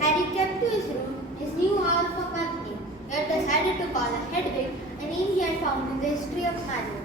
Harry kept to his room, his new house for company, yet decided to call a Hedwig a name he had found in the history of magic.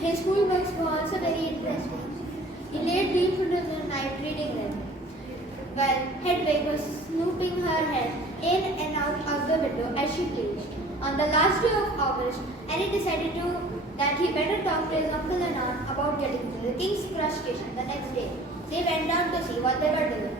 His school books were also very interesting. He lay deep into the night reading them, while Hedwig was snooping her head in and out of the window as she pleased. On the last day of August, Harry decided that he better talk to his uncle and aunt about getting to the King's Cross station the next day. They went down to see what they were doing.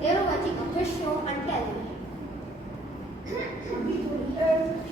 They were watching a fish show on television.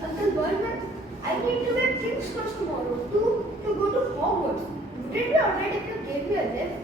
Uncle Bernard, I need to get King's Cross tomorrow to go to Hogwarts. Would it be alright if you gave me a lift?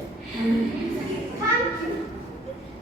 Thank you.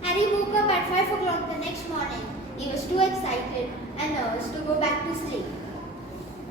Harry woke up at 5 o'clock the next morning. He was too excited and nervous to go back to sleep.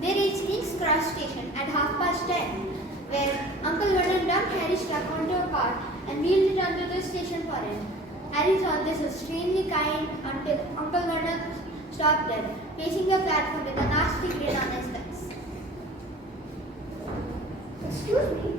They reached King's Cross station at 10:30, where Uncle Vernon dumped Harry's truck onto a cart and wheeled it onto the station for him. Harry thought this was extremely kind until Uncle Vernon stopped them, facing the platform with a nasty grin on his face. Excuse me,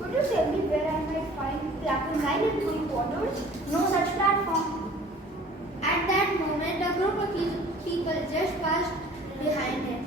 could you tell me where I might find platform 9 and 3/4? No such platform. At that moment, a group of people just passed behind him.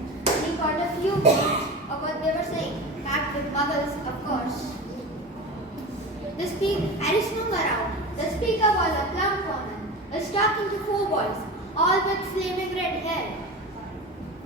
He caught a few words of what they were saying, packed with muggles, of course. Harry swung around. The speaker was a plump woman, was talking to 4 boys, all with flaming red hair.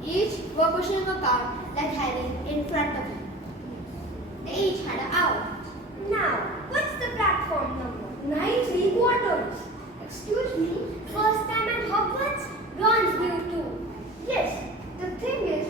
Each were pushing a cart like Harry in front of him. They each had an owl. Now, what's the platform number? 9 3/4. Excuse me, first time at Hogwarts? Ron's new too. Yes, the thing is,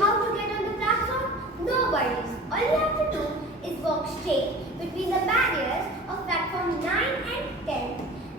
how to get on the platform? No worries. All you have to do is walk straight between the barriers of platform 9 and 10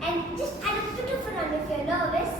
and just add a bit of a run if you're nervous.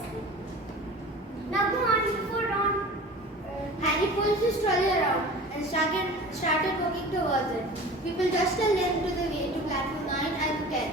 Now go on before Ron. Harry pulled his trolley around and started walking towards it. People just a little to the way to platform 9 and 10.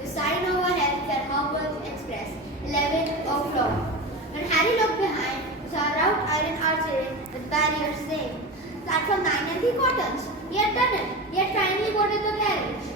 The sign overhead said Hogwarts Express, 11th floor. When Harry looked behind, he saw a route iron archery with barriers saying platform 9 and 3/4. He had done it. He had finally boarded the carriage.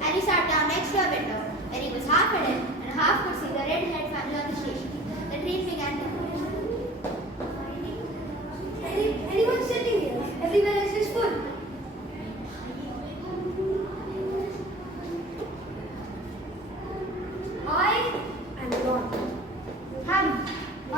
Harry sat down next to a window where he was half hidden and half could see the red-haired family on the station. The train began to move. Anyone sitting here? Everywhere else is full. I am Ron. Harry,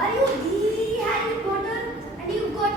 are you the Harry Potter? And you've got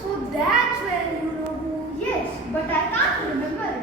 so that's where you know who. Yes, but I can't remember it.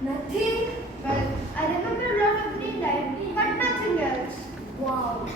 Nothing. Well, I remember a lot of green light, but nothing else. Wow.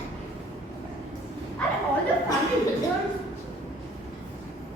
Are all the family wizards?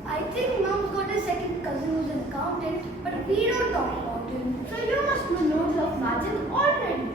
I think Mom's got a second cousin who's an accountant, but we don't talk about him. So you must know loads of magic already.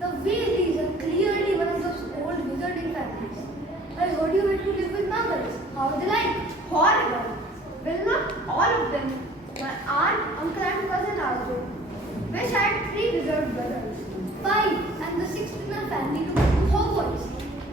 The Weasleys are clearly one of those old wizarding families. I heard you went to live with muggles. How were they like? Horrible. Well, not all of them. My aunt, uncle and cousin also. Wish I had 3 wizard brothers. 5 and the 6th in our family to go to Hogwarts.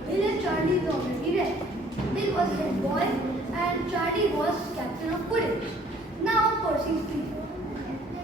Bill and Charlie is already dead. Bill was head boy and Charlie was captain of Quidditch. Now Percy's 3.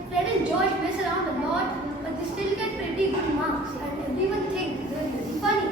Fred and George mess around a lot, but they still get pretty good marks and everyone thinks they're really funny.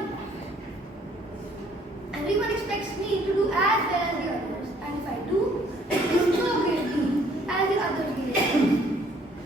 Everyone expects me to do as well as the others, and if I do, it's so greatly as the others did.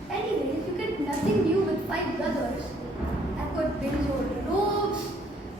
Anyways, you get nothing new with 5 brothers. I've got Bill's old robes,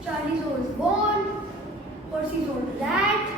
Charlie's old wand, Percy's old rat.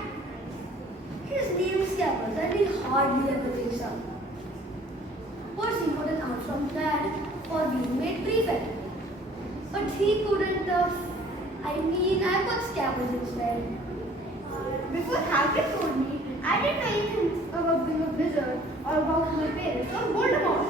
His name is Scabbers and he hardly ever wakes up. Percy got an out from Dad for being made prefect. But he couldn't I got Scabbers instead. Before Hagrid told me, I didn't know anything about being a wizard or about my parents or Voldemort.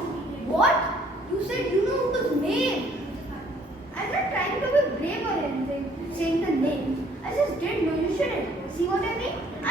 What? You said you know the name. I'm not trying to be brave or anything, saying the name. I just didn't know you shouldn't. See what I mean? I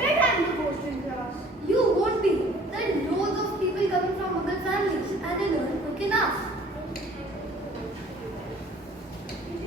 bet I'm the most in class. You won't be. There are loads of people coming from other families and they learn quick enough.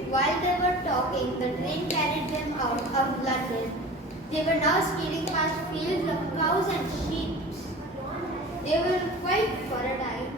While they were talking, the train carried them out of London. They were now speeding past fields of cows and sheep. They were quiet for a time.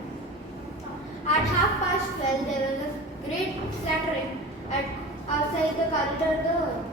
At 12:30, Well, there was a great clattering at outside the corridor door.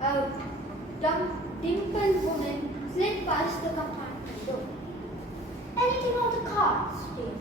A dimpled woman slid past the compartment door. Anything on the cards, Dave?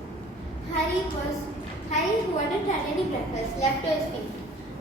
Harry, who hadn't had any breakfast, leapt to his feet.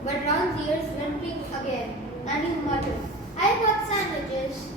But Ron's ears went big again, and he muttered, "I bought sandwiches."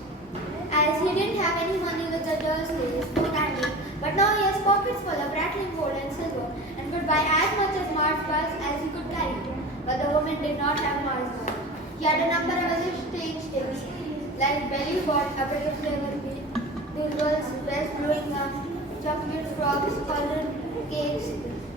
As he didn't have any money with the Dursleys, no candy, but now he has pockets full of rattling gold and silver, and could buy as much as Mars bars as he could carry. But the woman did not have Mars bars. He had a number of other strange things, like belly bought a bit of flavor bills, breast blowing gum, chocolate frogs, colored cakes,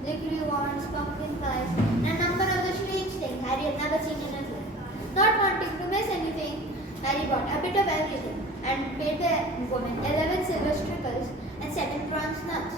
liquid wands, pumpkin pies, and a number of the strange things Harry had never seen in his life. Not wanting to miss anything, Harry bought a bit of everything and paid the woman 11 silver stripples and 7 bronze nuts.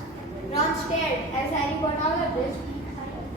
Ron stared as Harry bought all of this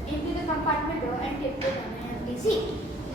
into the compartment door and tipped it on an empty seat.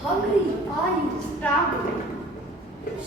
Hungry, are you starving?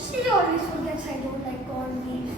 She always forgets I don't like corned beef.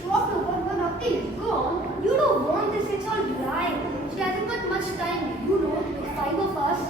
Stop to but when nothing is gone. You don't want this, it's all dry. She hasn't got much time, you know, the 5 of us.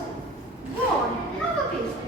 Go on, have a taste.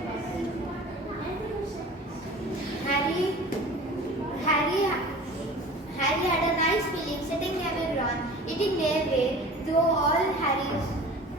Harry had a nice feeling sitting there with Ron, eating their way through all Harry's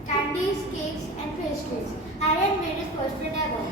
candies, cakes, and pastries. Harry had made his first friend ever.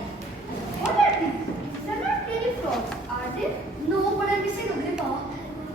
What are these? They're not really frogs, are they? No, but I'm missing a gripper.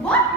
What?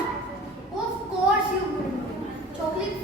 Of course you wouldn't know. Chocolate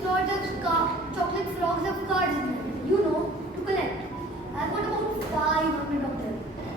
frogs have cards in them. You know, to collect. I've got about 500 of them.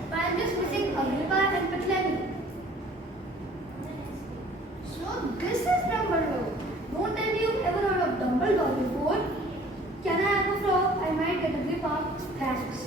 But I'm just missing a gripper and Petlemi. So this is Dumbledore. Don't tell me you've ever heard of Dumbledore before. Can I have a frog? I might get a gripper. Thanks.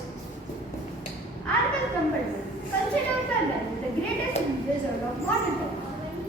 Albus Dumbledore, considered by many the greatest wizard of modern times.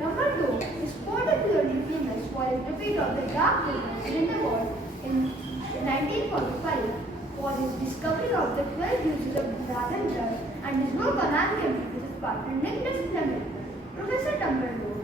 Dumbledore is particularly famous for his defeat of the Dark Lord Grindelwald in 1945, for his discovery of the 12 uses of dragon blood and his work on alchemy with his partner Nicholas Flamel. Professor Dumbledore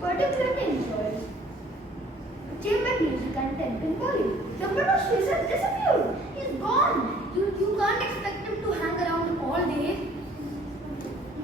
particularly enjoys chamber music and temple bowling. Dumbledore's face has disappeared. He's gone. You can't expect him to hang around all day.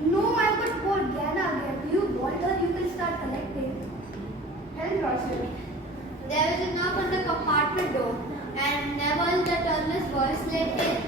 No, I would call Diana again. You want her, you can start collecting. Helen Rosalind. There was a knock on the compartment door, and Neville the Turnless voice let in.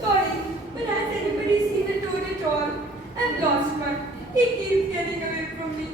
Sorry, but has anybody seen a toad at all? I've lost one. He keeps getting away from me.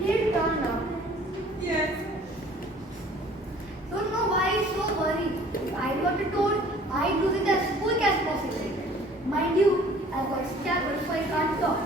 He'll turn now. Yes. Don't know why he's so worried. If I got a toad, I'd do it as quick as possible. Mind you, I've got scabbers so I can't talk.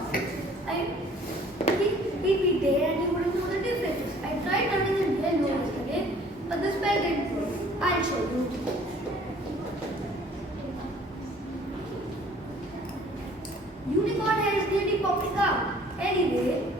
He'd be there and he wouldn't know the difference. I tried turning him yellow yesterday, but the spell didn't work. I'll show you. Unicorn hair is clearly popping out. Anyway,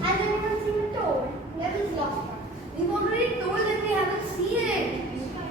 has anyone seen a toad? Neville's lost one. We've already told them we haven't seen it.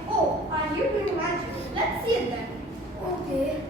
Oh, are you doing magic? Let's see it then. Okay.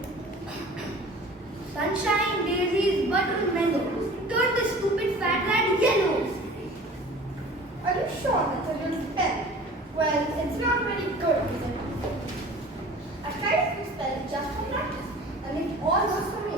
Sunshine, daisies, buttermellows. Turn the stupid fat rat yellow. Are you sure that's a good spell? Well, it's not very good, is it? I tried to spell it just for practice, and it all works for me.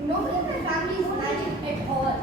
Nobody in my family is magic at all.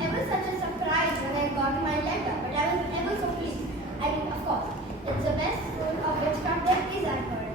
Ever such a surprise when I got my letter, but I was ever so pleased. I mean, of course, it's the best school of witchcraft there is, I've heard.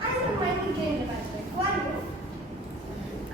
I don't mind the game department. Who are you?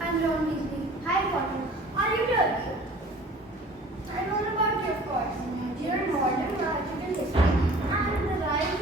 I'm Ron Weasley. Hi, Potter. Are you dirty? I know about you, of course. Dear modern magical history and the rise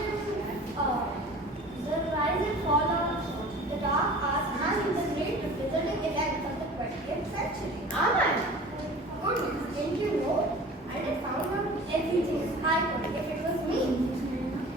and fall of the dark arts and the great wizarding events of the 20th century. Am I? Goodness, didn't you know? I had found out everything I could if it was me.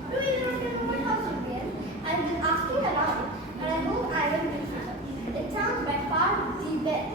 Do you want to know my house again? I've been asking around, but I hope I will be found. It sounds by far the best.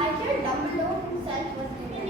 I hear Dumbledore himself was given,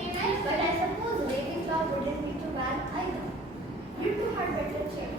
but I suppose Ravenclaw wouldn't be too bad either. You two had better check.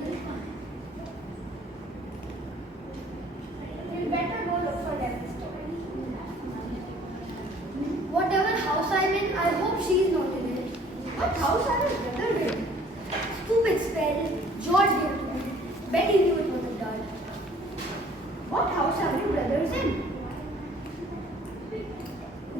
You'd better go look for them. Whatever house I'm in, I hope she's not in it. What house are you brother in? Stupid spell. George gave it to me. Betty knew it was a dud. What house are you brothers in?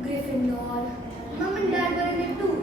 Gryffindor. Mom and Dad were in it too.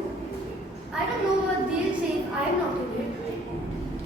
I don't know what they'll say if I'm not in it.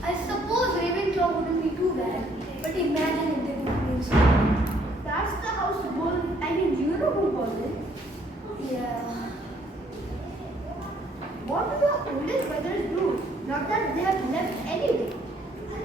I suppose Ravenclaw wouldn't be too bad, but imagine if they would be in school. That's the house bull. I mean, you know who was it? Yeah. What do the oldest brothers do? Not that they have left anyway.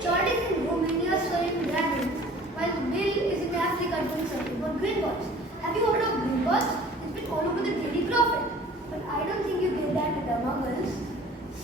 George is in Romania studying dragons, while Bill is in Africa doing something for Gringotts. Have you heard of Gringotts? It's been all over the Daily Prophet. But I don't think you did that with the Muggles.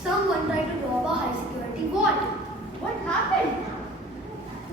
Someone tried to rob a high security vault. What happened?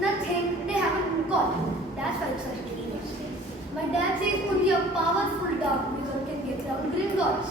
Nothing. They haven't been caught. That's why it's such a dangerous thing. My dad says only a powerful dark wizard can get around Gringotts.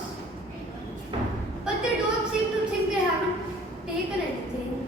But they don't seem to think they haven't taken anything.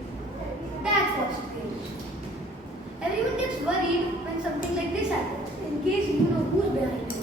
That's what's strange. Everyone gets worried when something like this happens, in case you know who's behind it.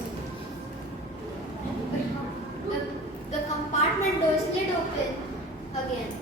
The compartment door slid open again.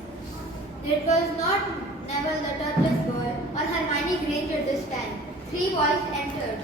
It was not Neville the Turtle's boy or Hermione Granger this time. 3 boys entered.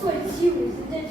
So it's you, isn't it?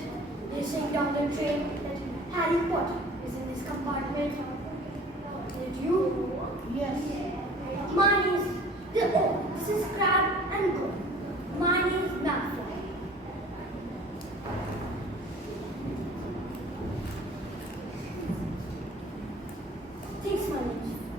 They're saying down the train that Harry Potter is in this compartment. Is it you? Yes. Mine is this is Crab and Gold. Mine is Malfoy.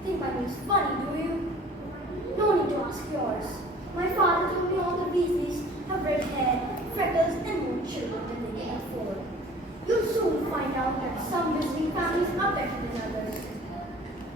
Think my name's funny, do you? No need to ask yours. My father told me all the Weasleys have red hair, freckles, and more children than they can afford. You'll soon find out that some Weasley families are better than others.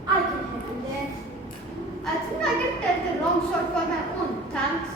I can help you there. I think I can tell the wrong shot for my own. Thanks.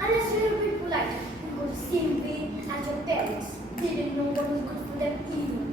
Unless you're a bit polite, you go the same way as your parents. They didn't know what was good for them either.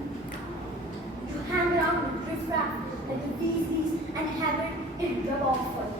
You hang around with riffraff like the Weasleys and have it rub off for you.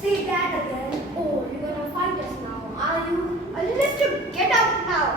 Say that again. Oh, you're gonna fight us now, are you? I'll let you get out now.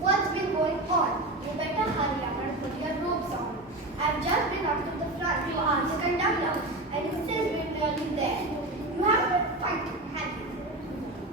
What's been going on? You better hurry up and put your robes on. I've just been up to the front to ask the conductor, and it says we're nearly there. You haven't quite had it.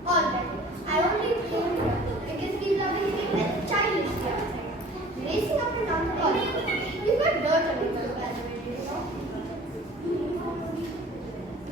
All right. I only came here because people are behaving childishly outside. Racing up and down the corridor. You've got dirt on your clothes, by the way, you know.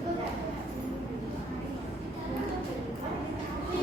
Go there. You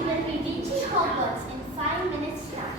will be reaching Hogwarts in 5 minutes time.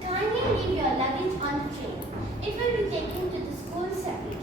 Kindly leave your luggage on the train. It will be taken to the school separately.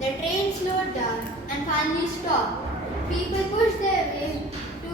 The train slowed down and finally stopped. People pushed their way to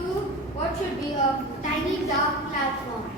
what should be a tiny dark platform.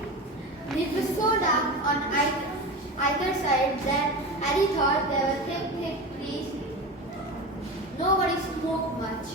It was so dark on either side that Harry thought there were thick trees. Nobody smoked much.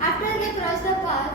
After they crossed the path,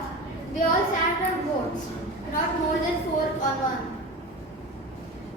they all sat on boats, not more than 4 on one.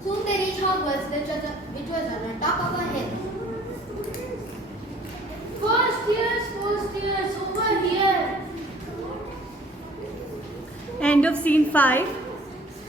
Soon they reached Hogwarts, which was on the top of a hill. First years, over here. End of scene 5.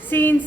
Scene